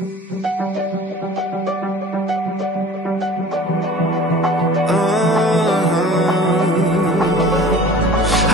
I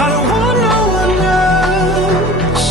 don't want no one else.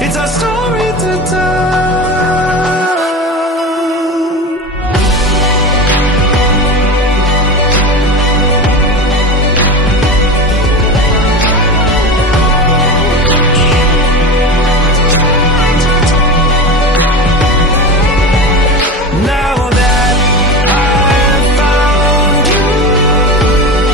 It's our story to tell. Now that I've found you,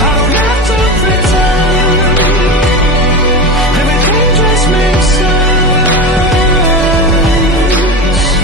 I don't have to pretend. Everything just makes sense.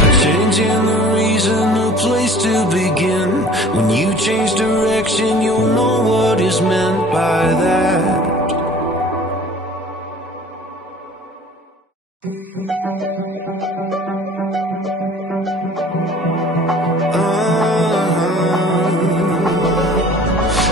A change in the reason, a place to begin. When you change direction, you'll know what is meant by that.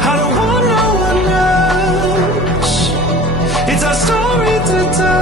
I don't want no one else. It's our story to tell.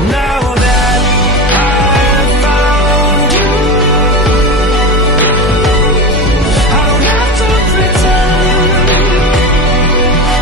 Now that I've found you, I don't have to pretend.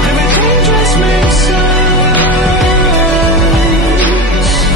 Everything just makes sense.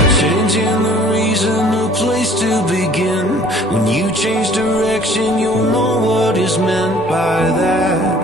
A change in the reason, a place to begin. When you change direction, you'll know what is meant by that.